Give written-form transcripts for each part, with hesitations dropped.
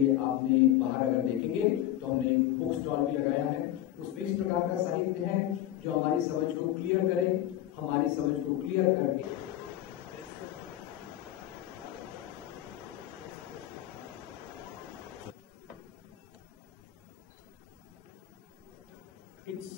लिए आपने बाहर अगर देखेंगे तो हमने बुक स्टॉल भी लगाया है। उसमें इस प्रकार का साहित्य है जो हमारी समझ को क्लियर करे, हमारी समझ को क्लियर करके it's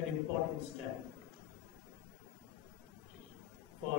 an important step for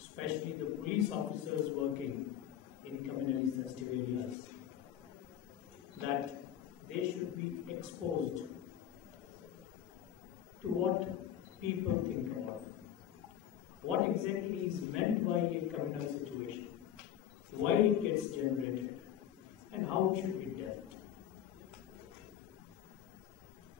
especially the police officers working in communally sensitive areas, that they should be exposed to what people think about what exactly is meant by a communal situation, why it gets generated, and how it should be dealt.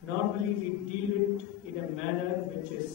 Normally we deal it in a manner which is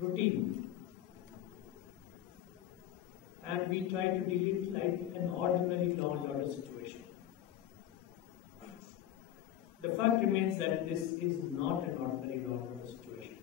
routine, and we try to deal it like an ordinary law and order situation. The fact remains that this is not an ordinary law and order situation.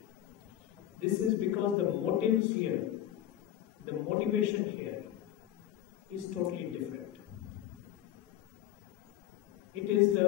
This is because the motives here, the motivation here is totally different. It is the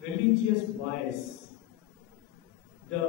religious bias, the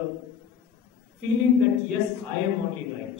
feeling that yes, I am only right,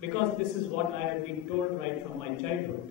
because this is what I have been told right from my childhood,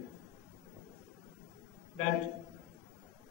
that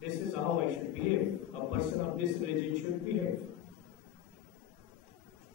this is how I should behave, a person of this religion should behave,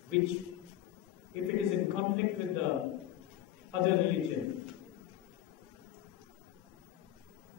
which if it is in conflict with the other religion,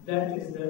that is the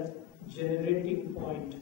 generating point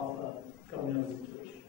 of a communal situation.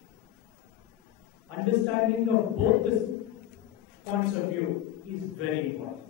Understanding of both these points of view is very important.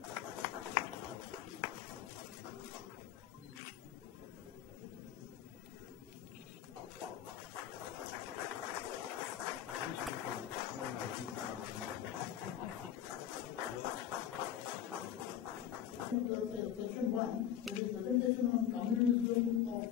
Section 1, it is presentation on communalism of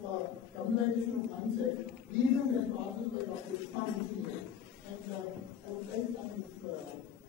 communalization of mindset, reasons and causes by Dr. Islam Engineer. And I would like some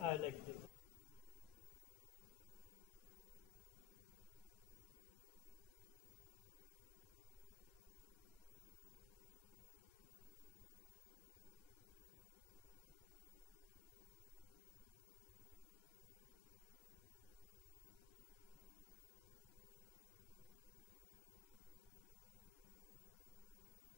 I like it.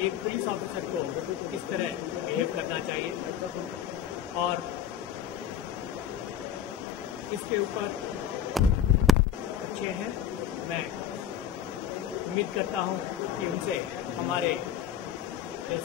एक police officer को किस तरह behave करना चाहिए और इसके ऊपर अच्छे हैं। मैं उम्मीद करता हूं कि उनसे हमारे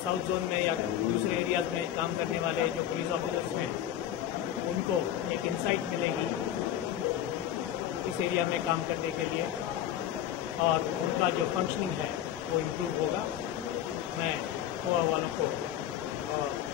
साउथ जोन में या दूसरे एरियाज में काम करने वाले जो पुलिस ऑफिसर्स हैं उनको एक इंसाइट मिलेगी इस एरिया में काम करने के लिए और उनका जो फंक्शनिंग है वो इम्प्रूव होगा। मैं गोवा वालों को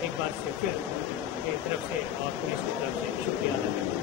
एक बार से फिर उनकी तरफ से और पुलिस की तरफ से शुक्रिया अदा करता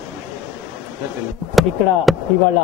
हूं। ఇక్కడ ఇవాళ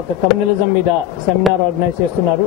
ఒక కమ్యూనలిజం మీద సెమినార్ ఆర్గనైజ్ చేస్తున్నారు।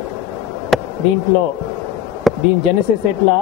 దీని జెనసిస్ ఎట్లా,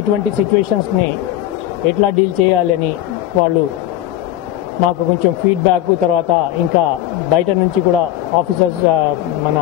ఇటువంటి సిచ్యువేషన్స్ని ఎట్లా డీల్ చేయాలని వాళ్ళు మాకు కొంచెం ఫీడ్బ్యాక్, తర్వాత ఇంకా బయట నుంచి కూడా ఆఫీసర్స్ మన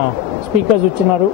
స్పీకర్స్ వచ్చినారు।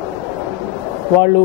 వాళ్ళు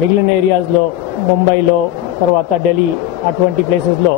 మిగిలిన ఏరియాస్లో ముంబైలో తర్వాత ఢిల్లీ అటువంటి ప్లేసెస్లో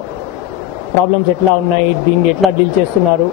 ప్రాబ్లమ్స్ ఎట్లా ఉన్నాయి, దీన్ని ఎట్లా డీల్ చేస్తున్నారు,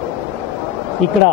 ఇక్కడ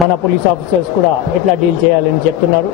మన పోలీస్ ఆఫీసర్స్ కూడా ఎట్లా డీల్ చేయాలని చెప్తున్నారు।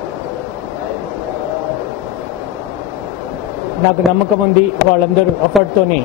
నాకు నమ్మకం ఉంది వాళ్ళందరూ ఎఫర్ట్తోని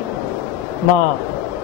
మా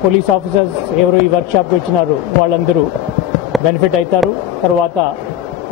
పోలీస్ ఆఫీసర్స్ ఎవరు ఈ వర్క్షాప్కి వచ్చినారు వాళ్ళందరూ బెనిఫిట్ అవుతారు। తర్వాత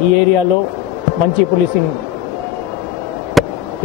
ఈ ఏరియాలో మంచి పోలీసింగ్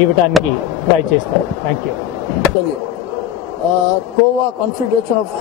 ఇవ్వడానికి ట్రై చేస్తారు। Thank you. Cava confederation of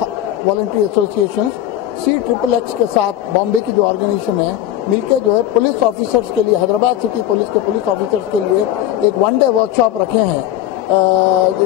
voluntary associations CXXX के साथ बॉम्बे की जो ऑर्गेनाइजेशन है मिलकर जो है पुलिस ऑफिसर्स के लिए, हैदराबाद सिटी पुलिस के पुलिस ऑफिसर्स के लिए एक वन डे वर्कशॉप रखे हैं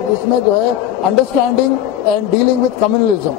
जिसमें जो है understanding and dealing with communalism,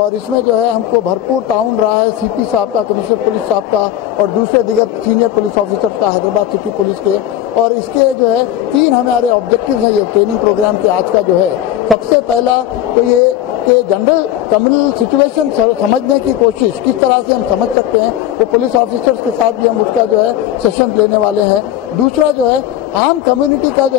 और इसमें जो है हमको भरपूर ताउन रहा है CP साहब का, कमिश्नर पुलिस साहब का और दूसरे दिगर सीनियर पुलिस ऑफिसर का हैदराबाद सिटी पुलिस के। और इसके जो है 3 हमारे ऑब्जेक्टिव हैं ये ट्रेनिंग प्रोग्राम के आज का जो है। सबसे पहला तो ये के जनरल कम्युनल सिचुएशन समझने की कोशिश किस तरह से हम समझ सकते हैं, वो पुलिस ऑफिसर्स के साथ भी हम उसका जो है सेशन लेने वाले हैं। दूसरा जो है आम कम्युनिटी का जो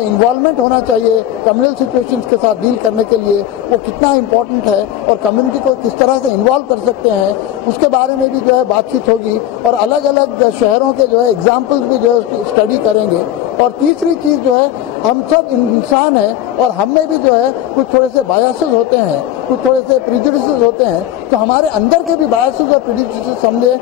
इन्वॉल्वमेंट होना चाहिए कम्युनल सिचुएशंस के साथ डील करने के लिए, वो कितना इम्पोर्टेंट है और कम्युनिटी को किस तरह से इन्वॉल्व कर सकते हैं, उसके बारे में भी जो है बातचीत होगी और अलग अलग शहरों के जो है एग्जाम्पल्स भी जो है स्टडी करेंगे। और तीसरी चीज जो है हम सब इंसान हैं और हम में भी जो है कुछ थोड़े से बायसेस होते हैं, कुछ थोड़े से प्रिजुडिसेस होते हैं, तो हमारे अंदर के भी बायसेस और प्रिजुडिसेस समझे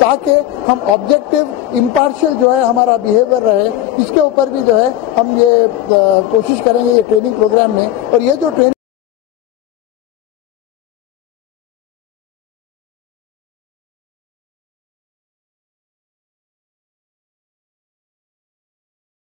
ताकि हम ऑब्जेक्टिव इम्पार्शियल जो है हमारा बिहेवियर रहे। इसके ऊपर भी जो है हम ये कोशिश करेंगे ये ट्रेनिंग प्रोग्राम में। और ये जो ट्रेनिंग